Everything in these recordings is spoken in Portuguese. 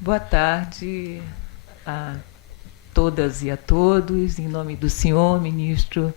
Boa tarde a todas e a todos, em nome do senhor ministro,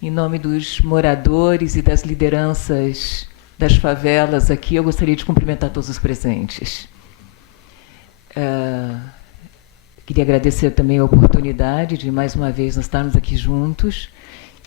em nome dos moradores e das lideranças das favelas aqui, eu gostaria de cumprimentar todos os presentes. Queria agradecer também a oportunidade de, mais uma vez, nós estarmos aqui juntos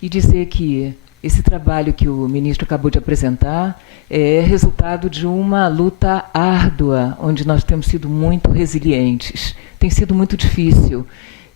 e dizer que esse trabalho que o ministro acabou de apresentar é resultado de uma luta árdua, onde nós temos sido muito resilientes. Tem sido muito difícil.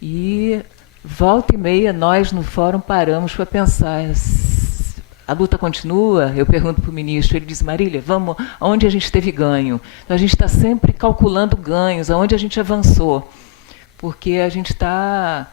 E, volta e meia, nós no fórum paramos para pensar, a luta continua? Eu pergunto para o ministro, ele diz, Marília, vamos aonde a gente teve ganho? Então, a gente está sempre calculando ganhos, aonde a gente avançou. Porque a gente está,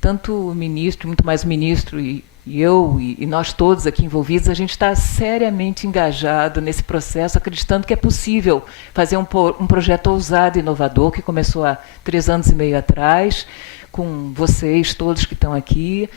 tanto o ministro, muito mais o ministro e eu e nós todos aqui envolvidos, a gente está seriamente engajado nesse processo, acreditando que é possível fazer um projeto ousado e inovador, que começou há 3 anos e meio atrás, com vocês todos que estão aqui,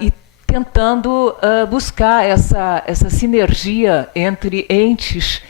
e tentando buscar essa sinergia entre entes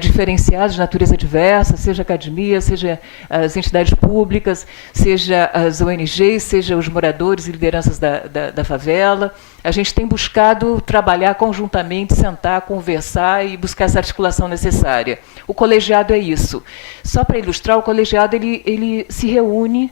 diferenciados de natureza diversa, seja a academia, seja as entidades públicas, seja as ONGs, seja os moradores e lideranças da favela. A gente tem buscado trabalhar conjuntamente, sentar, conversar e buscar essa articulação necessária. O colegiado é isso. Só para ilustrar, o colegiado ele se reúne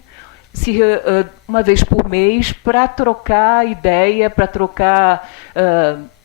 uma vez por mês para trocar ideia, para trocar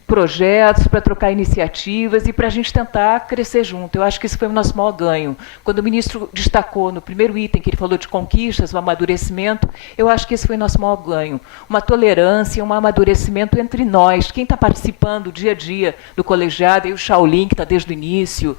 projetos, para trocar iniciativas e para a gente tentar crescer junto. Eu acho que esse foi o nosso maior ganho. Quando o ministro destacou no primeiro item, que ele falou de conquistas, o amadurecimento, eu acho que esse foi o nosso maior ganho. Uma tolerância, um amadurecimento entre nós. Quem está participando dia a dia do colegiado, e o Shaolin, que está desde o início,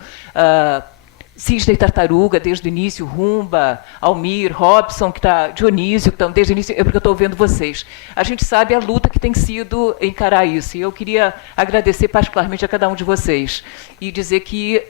Cisne e Tartaruga, desde o início, Rumba, Almir, Robson, que está, Dionísio, que estão desde o início, porque eu estou vendo vocês. A gente sabe a luta que tem sido encarar isso, e eu queria agradecer particularmente a cada um de vocês, e dizer que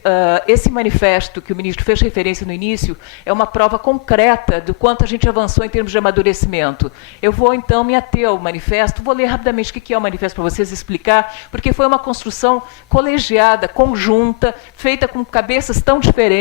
esse manifesto que o ministro fez referência no início é uma prova concreta do quanto a gente avançou em termos de amadurecimento. Eu vou, então, me ater ao manifesto, vou ler rapidamente o que é o manifesto para vocês explicar, porque foi uma construção colegiada, conjunta, feita com cabeças tão diferentes,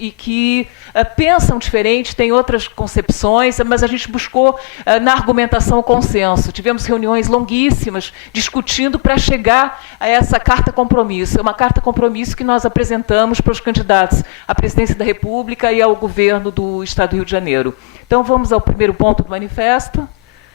e que pensam diferente, têm outras concepções, mas a gente buscou, na argumentação, o consenso. Tivemos reuniões longuíssimas, discutindo para chegar a essa carta-compromisso. É uma carta-compromisso que nós apresentamos para os candidatos à presidência da República e ao governo do Estado do Rio de Janeiro. Então, vamos ao primeiro ponto do manifesto.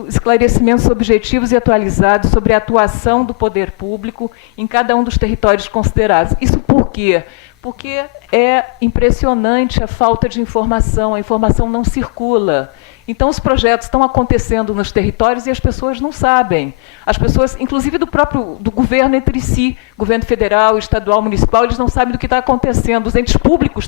Esclarecimentos objetivos e atualizados sobre a atuação do poder público em cada um dos territórios considerados. Isso por quê? Porque é impressionante a falta de informação, a informação não circula. Então, os projetos estão acontecendo nos territórios e as pessoas não sabem. As pessoas, inclusive do governo entre si, governo federal, estadual, municipal, eles não sabem do que está acontecendo, os entes públicos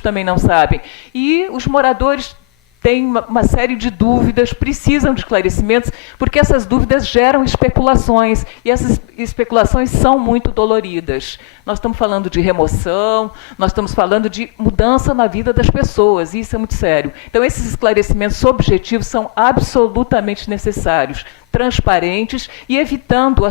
também não sabem. E os moradores têm uma série de dúvidas, precisam de esclarecimentos, porque essas dúvidas geram especulações, e essas especulações são muito doloridas. Nós estamos falando de remoção, nós estamos falando de mudança na vida das pessoas, e isso é muito sério. Então, esses esclarecimentos objetivos são absolutamente necessários, transparentes e evitando a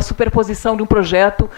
superposição de um projeto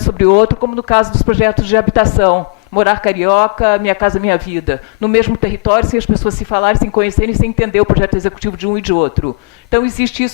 sobre outro, como no caso dos projetos de habitação. Morar carioca, Minha Casa Minha Vida, no mesmo território, sem as pessoas se falarem, sem conhecerem, sem entender o projeto executivo de um e de outro. Então, existe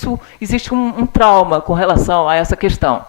um trauma com relação a essa questão.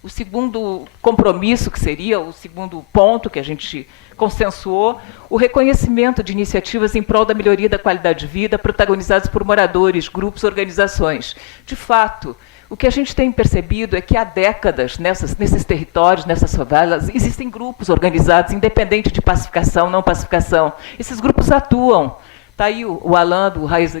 O segundo compromisso, que seria o segundo ponto que a gente consensuou, o reconhecimento de iniciativas em prol da melhoria da qualidade de vida, protagonizadas por moradores, grupos, organizações. De fato, o que a gente tem percebido é que há décadas, nesses territórios, nessas favelas, existem grupos organizados, independente de pacificação, não pacificação. Esses grupos atuam. Está aí o Alan, do Raiz da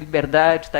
Liberdade, está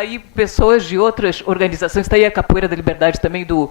aí pessoas de outras organizações, está aí a Capoeira da Liberdade também, do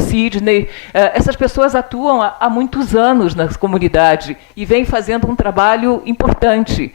Sidney. Essas pessoas atuam há muitos anos na comunidade e vêm fazendo um trabalho importante.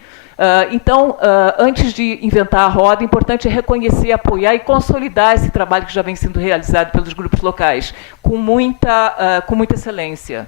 Então, antes de inventar a roda, é importante reconhecer, apoiar e consolidar esse trabalho que já vem sendo realizado pelos grupos locais, com muita excelência.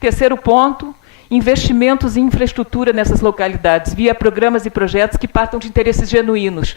Terceiro ponto, investimentos em infraestrutura nessas localidades, via programas e projetos que partam de interesses genuínos.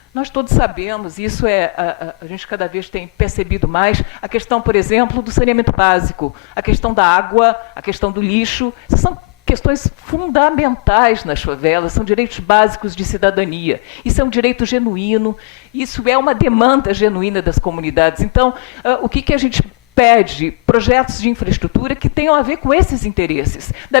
Nós todos sabemos, isso a gente cada vez tem percebido mais, a questão, por exemplo, do saneamento básico, a questão da água, a questão do lixo, essas são questões fundamentais nas favelas, são direitos básicos de cidadania. Isso é um direito genuíno, isso é uma demanda genuína das comunidades. Então, o que a gente pede? Projetos de infraestrutura que tenham a ver com esses interesses. Da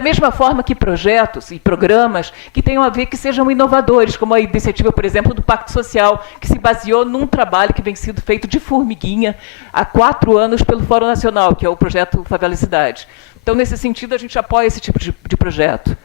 mesma forma que projetos e programas que tenham a ver, que sejam inovadores, como a iniciativa, por exemplo, do Pacto Social, que se baseou num trabalho que vem sendo feito de formiguinha há 4 anos pelo Fórum Nacional, que é o projeto Favela e Cidade. Então, nesse sentido, a gente apoia esse tipo de projeto.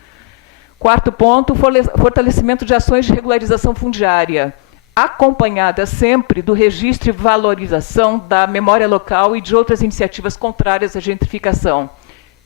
4º ponto, fortalecimento de ações de regularização fundiária, acompanhada sempre do registro e valorização da memória local e de outras iniciativas contrárias à gentrificação.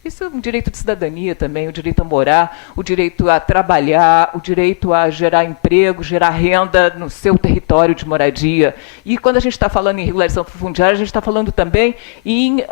Isso é um direito de cidadania também, o direito a morar, o direito a trabalhar, o direito a gerar emprego, gerar renda no seu território de moradia. E quando a gente está falando em regularização fundiária, a gente está falando também em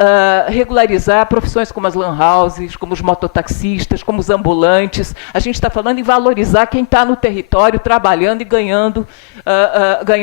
regularizar profissões como as lan houses, como os mototaxistas, como os ambulantes. A gente está falando em valorizar quem está no território trabalhando e ganhando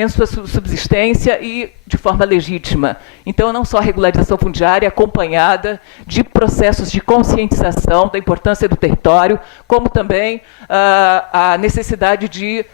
sua subsistência e de forma legítima. Então, não só a regularização fundiária acompanhada de processos de conscientização da importância do território, como também a necessidade de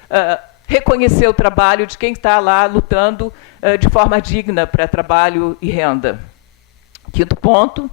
reconhecer o trabalho de quem está lá lutando de forma digna para trabalho e renda. 5º ponto,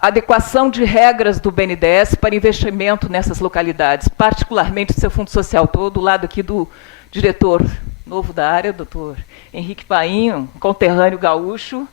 adequação de regras do BNDES para investimento nessas localidades, particularmente do seu fundo social todo, do lado aqui do diretor novo da área, doutor Henrique Painho, conterrâneo gaúcho,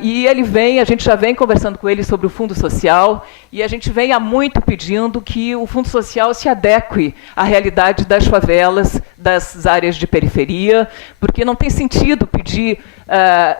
e a gente já vem conversando com ele sobre o Fundo Social, e a gente vem há muito pedindo que o Fundo Social se adeque à realidade das favelas, das áreas de periferia, porque não tem sentido pedir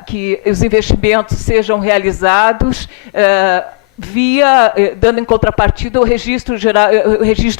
que os investimentos sejam realizados dando em contrapartida o registro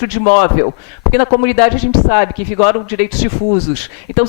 de imóvel, porque na comunidade a gente sabe que vigoram direitos difusos. Então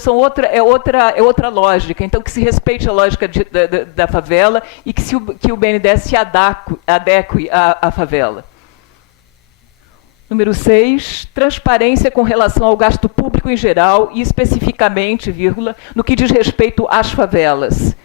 é outra lógica. Então que se respeite a lógica da favela e que o BNDES se adeque à favela. Número 6, transparência com relação ao gasto público em geral e especificamente, no que diz respeito às favelas.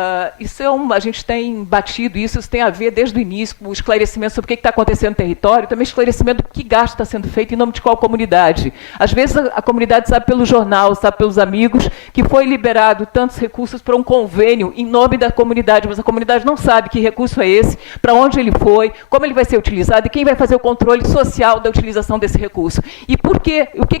Isso a gente tem batido isso tem a ver desde o início com o esclarecimento sobre o que está acontecendo no território, também esclarecimento do que gasto está sendo feito em nome de qual comunidade. Às vezes a comunidade sabe pelo jornal, sabe pelos amigos, que foi liberado tantos recursos para um convênio em nome da comunidade, mas a comunidade não sabe que recurso é esse, para onde ele foi, como ele vai ser utilizado e quem vai fazer o controle social da utilização desse recurso. E por quê? O que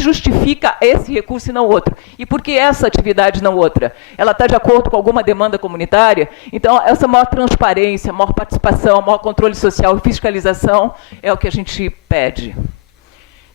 justifica esse recurso e não outro? E por que essa atividade e não outra? Ela está de acordo com alguma demanda comunitária? Então, essa maior transparência, maior participação, maior controle social e fiscalização é o que a gente pede.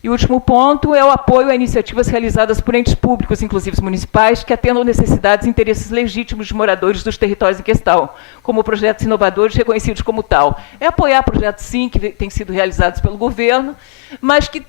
E o último ponto é o apoio a iniciativas realizadas por entes públicos, inclusive municipais, que atendam necessidades e interesses legítimos de moradores dos territórios em questão, como projetos inovadores reconhecidos como tal. É apoiar projetos, sim, que têm sido realizados pelo governo, mas que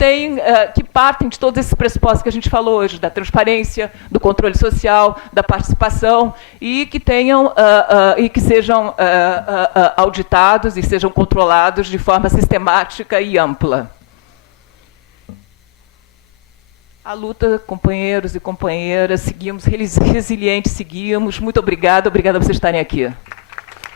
partem de todos esses pressupostos que a gente falou hoje, da transparência, do controle social, da participação, e que sejam auditados e sejam controlados de forma sistemática e ampla. A luta, companheiros e companheiras, seguimos resilientes, seguimos. Muito obrigada por vocês estarem aqui.